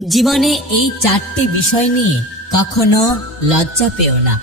জীবনে এই চারটি বিষয় নিয়ে কখনো লজ্জা পেও না।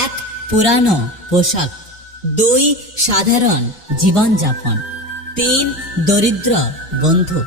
এক, পুরানো পোশাক। দুই, সাধারণ জীবনযাপন। তিন, দরিদ্র বন্ধু।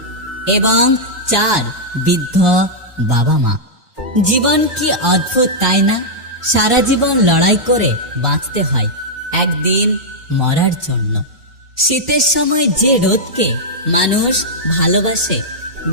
এবং চার, বৃদ্ধ বাবা মা। জীবন কি অদ্ভুত, তাই না? সারা জীবন লড়াই করে বাঁচতে হয়, একদিন মরার জন্য। শীতের সময় যে রোদকে মানুষ ভালোবাসে,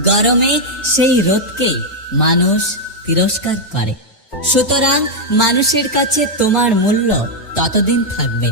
গরমে সেই রোদকেই মানুষ তিরস্কার করে। সুতরাং মানুষের কাছে তোমার মূল্য ততদিন থাকবে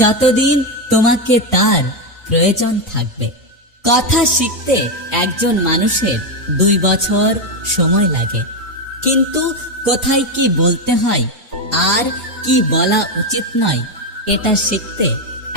যতদিন তোমাকে তার প্রয়োজন থাকবে। কথা শিখতে একজন মানুষের 2 বছর সময় লাগে, কিন্তু কোথায় কি বলতে হয় আর কি বলা উচিত নয়, এটা শিখতে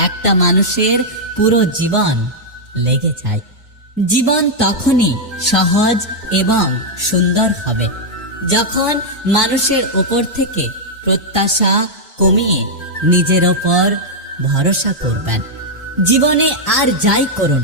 একটা মানুষের পুরো জীবন লেগে যায়। জীবন তখনই সহজ এবং সুন্দর হবে যখন মানুষের উপর থেকে প্রত্যাশা কমিয়ে নিজের ওপর ভরসা করবেন। জীবনে আর যাই করুন,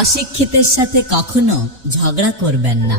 অশিক্ষিতের সাথে কখনো ঝগড়া করবেন না।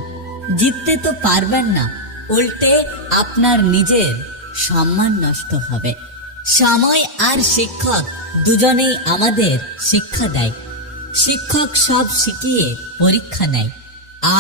জিততে তো পারবেন না, উল্টে আপনার নিজের সম্মান নষ্ট হবে। সময় আর শিক্ষক দুজনেই আমাদের শিক্ষা দেয়। শিক্ষক সব শিখিয়ে পরীক্ষা নেয়,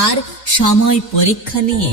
আর সময় পরীক্ষা নিয়ে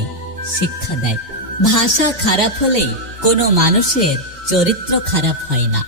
শিক্ষা দেয়। ভাষা খারাপ হলেই কোনো মানুষের চরিত্র খারাপ হয় না।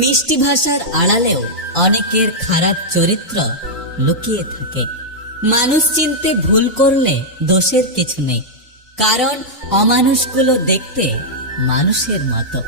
মিষ্টি ভাষার আড়ালেও অনেকের খারাপ চরিত্র লুকিয়ে থাকে। মানুষ চিনতে ভুল করলে দোষের কিছু নেই, কারণ অমানুষগুলো দেখতে মানুষের মতো।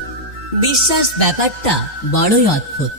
বিশ্বাস ব্যাপারটা বড়ই অদ্ভুত।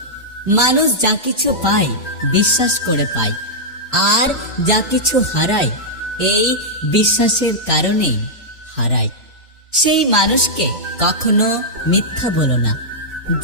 মানুষ যা কিছু পায় বিশ্বাস করে পায়, আর যা কিছু হারায় এই বিশ্বাসের কারণেই হারায়। সেই মানুষকে কখনো মিথ্যা বলো না,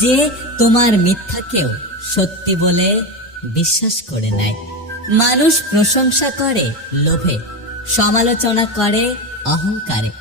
যে তোমার মিথ্যাকেও সত্যি বলে বিশ্বাস করে নেয়। মানুষ প্রশংসা করে লোভে, সমালোচনা করে অহংকারে,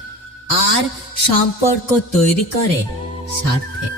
আর সম্পর্ক তৈরি করে স্বার্থে।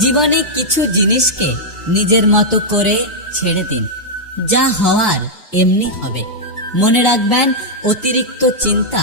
জীবনে কিছু জিনিসকে নিজের মতো করে ছেড়ে দিন, যা হওয়ার এমনি হবে। মনে রাখবেন, অতিরিক্ত চিন্তা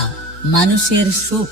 মানুষের সুখ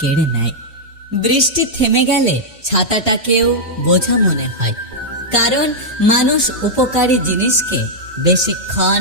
কেড়ে নেয়। বৃষ্টি থেমে গেলে ছাতাটাকেও বোঝা মনে হয়, কারণ মানুষ উপকারী জিনিসকে বেশিক্ষণ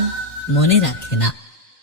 মনে রাখে না।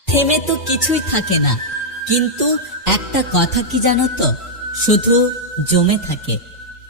থেমে তো কিছুই থাকে না, কিন্তু একটা কথা কি জানো তো, শুধু জমে থাকে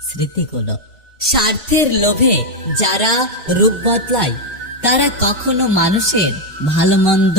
স্মৃতিগুলো। স্বার্থের লোভে যারা রূপ বদলায়, তারা কখনো মানুষের ভালো মন্দ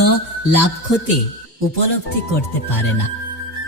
লাভ ক্ষতি উপলব্ধি করতে পারে না।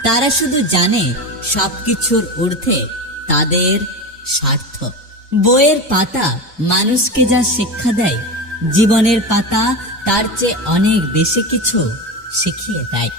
তারা শুধু জানে সবকিছুর ঊর্ধ্বে তাদের স্বার্থ। বইয়ের পাতা মানুষকে যা শিক্ষা দেয়, জীবনের পাতা তার চেয়ে অনেক বেশি কিছু শিখিয়ে দেয়।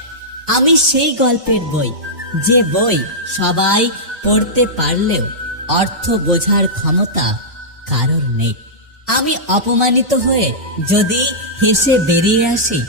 আমি সেই গল্পের বই, যে বই সবাই পড়তে পারলেও অর্থ বোঝার ক্ষমতা কারোর নেই। আমি অপমানিত হয়ে যদি হেসে বেরিয়ে আসি,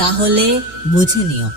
তাহলে বুঝে নিও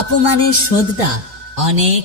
অপমানের শোধটা অনেক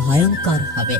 ভয়ঙ্কর হবে।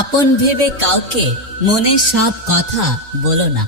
আপন ভেবে কাউকে মনে সব কথা বলো না।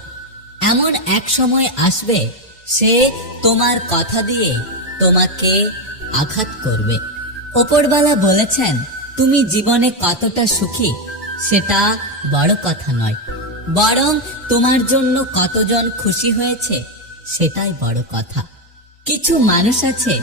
এমন এক সময় আসবে, সে তোমার কথা দিয়ে তোমাকে আঘাত করবে। ওপরওয়ালা বলেছেন, তুমি জীবনে কতটা সুখী সেটা বড় কথা নয়, বরং তোমার জন্য কতজন খুশি হয়েছে সেটাই বড় কথা। কিছু মানুষ আছে,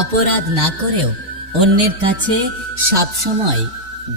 অপরাধ না করেও অন্যের কাছে সবসময়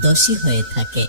দোষী হয়ে থাকে।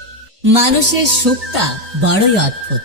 মানুষের সুখটা বড়ই অদ্ভুত।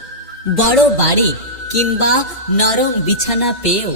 বড় বাড়ি কিংবা নরম বিছানা পেয়েও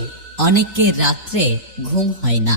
অনেকের রাত্রে ঘুম হয় না।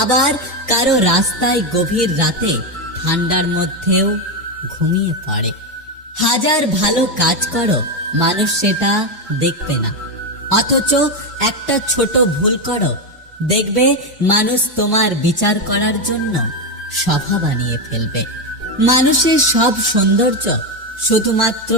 আবার কারো রাস্তায় গভীর রাতে ঠান্ডার মধ্যেও ঘুমিয়ে পড়ে। হাজার ভালো কাজ করো, মানুষ সেটা দেখবে না। অথচ একটা ছোট ভুল করো, দেখবে মানুষ তোমার বিচার করার জন্য সভা বানিয়ে ফেলবে। মানুষের সব সৌন্দর্য শুধুমাত্র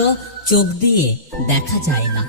চোখ দিয়ে দেখা যায় না,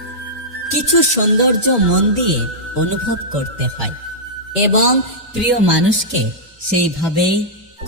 কিছু সৌন্দর্য মন দিয়ে অনুভব করতে হয়, এবং প্রিয় মানুষকে সেইভাবেই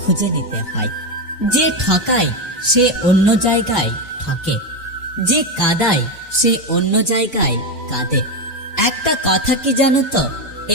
খুঁজে নিতে হয়। যে ঠকায় সে অন্য জায়গায় ঠকে, যে কাঁদায় সে অন্য জায়গায় কাঁদে। একটা কথা কি জানো তো,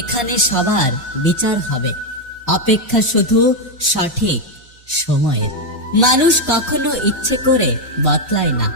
এখানে সবার বিচার হবে, অপেক্ষা শুধু সঠিক সময়ের। মানুষ কখনো ইচ্ছে করে বদলায় না।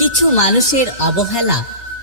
কিছু মানুষের অবহেলা,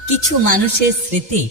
কিছু মানুষের স্মৃতি,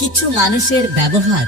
কিছু মানুষের ব্যবহার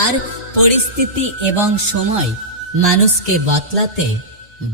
আর পরিস্থিতি এবং সময় মানুষকে বদলাতে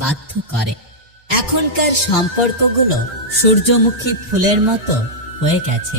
বাধ্য করে। এখনকার সম্পর্কগুলো সূর্যমুখী ফুলের মতো হয়ে গেছে।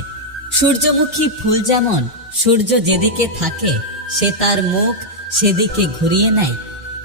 সূর্যমুখী ফুল যেমন সূর্য যেদিকে থাকে সে তার মুখ সেদিকে ঘুরিয়ে নেয়,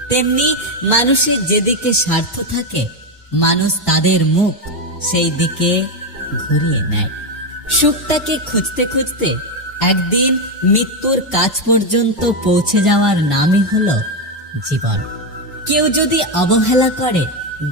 তেমনি মানুষের যেদিকে স্বার্থ থাকে মানুষ তাদের মুখ সেই দিকে ঘুরিয়ে নেয়। সুখটাকে খুঁজতে খুঁজতে একদিন মৃত্যুর কাছ পর্যন্ত পৌঁছে যাওয়ার নামই হলো জীবন। কেউ যদি অবহেলা করে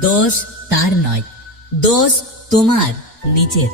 দোষ তার নয়, দোষ তোমার নিজের।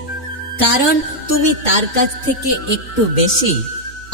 কারণ তুমি তার কাছ থেকে একটু বেশি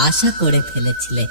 আশা করে ফেলেছিলে।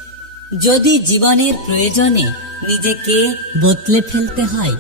যদি জীবনের প্রয়োজনে নিজেকে বদলে ফেলতে হয়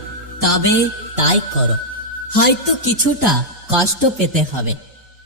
তবে তাই করো। হয়তো কিছুটা কষ্ট পেতে হবে,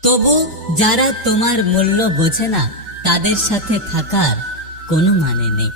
তবু যারা তোমার মূল্য বোঝে না তাদের সাথে থাকার কোনো মানে নেই।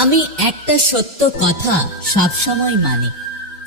আমি একটা সত্য কথা সবসময় মানি,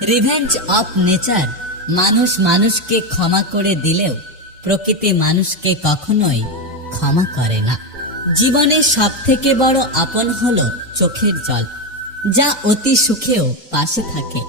রিভেঞ্জ অফ নেচার। মানুষ মানুষকে ক্ষমা করে দিলেও প্রকৃতি মানুষকে কখনোই ক্ষমা করে না। জীবনের সব থেকে বড় আপন হলো চোখের জল, যা অতি সুখেও পাশে থাকে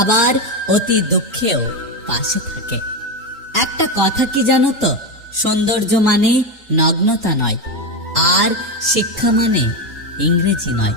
আবার অতি দুঃখেও পাশে থাকে। একটা কথা কি জানো তো, সৌন্দর্য মানে নগ্নতা নয়, আর শিক্ষা মানে ইংরেজি নয়।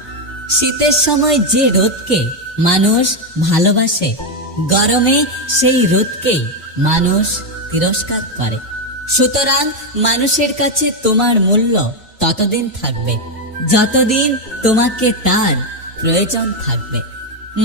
শীতের সময় যে রোদকে মানুষ ভালোবাসে, গরমে সেই রোদকেই মানুষ তিরস্কার করে। সুতরাং মানুষের কাছে তোমার মূল্য ততদিন থাকবে যতদিন তোমাকে তার প্রয়োজন থাকবে।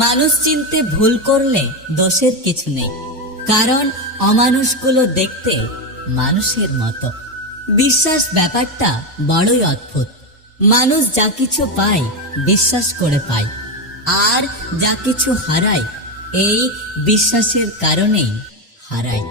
মানুষ চিনতে ভুল করলে দোষের কিছু নেই, কারণ অমানুষগুলো দেখতে মানুষের মতো। বিশ্বাস ব্যাপারটা বড়ই অদ্ভুত। মানুষ যা কিছু পায় বিশ্বাস করে পায়, আর যা কিছু হারায় এই বিশ্বাসের কারণেই হারায়।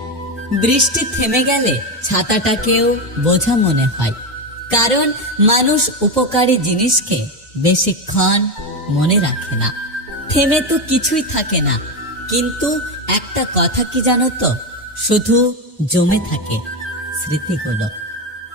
বৃষ্টি থেমে গেলে ছাতাটাকেও বোঝা মনে হয়, কারণ মানুষ উপকারী জিনিসকে বেশিক্ষণ মনে রাখে না। থেমে তো কিছুই থাকে না, কিন্তু একটা কথা কি জানো তো, শুধু জমে থাকে স্মৃতিগুলো।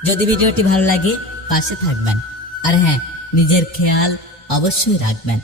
যদি ভিডিওটি ভালো লাগে পাশে থাকবেন, আর হ্যাঁ, নিজের খেয়াল অবশ্যই রাখবেন।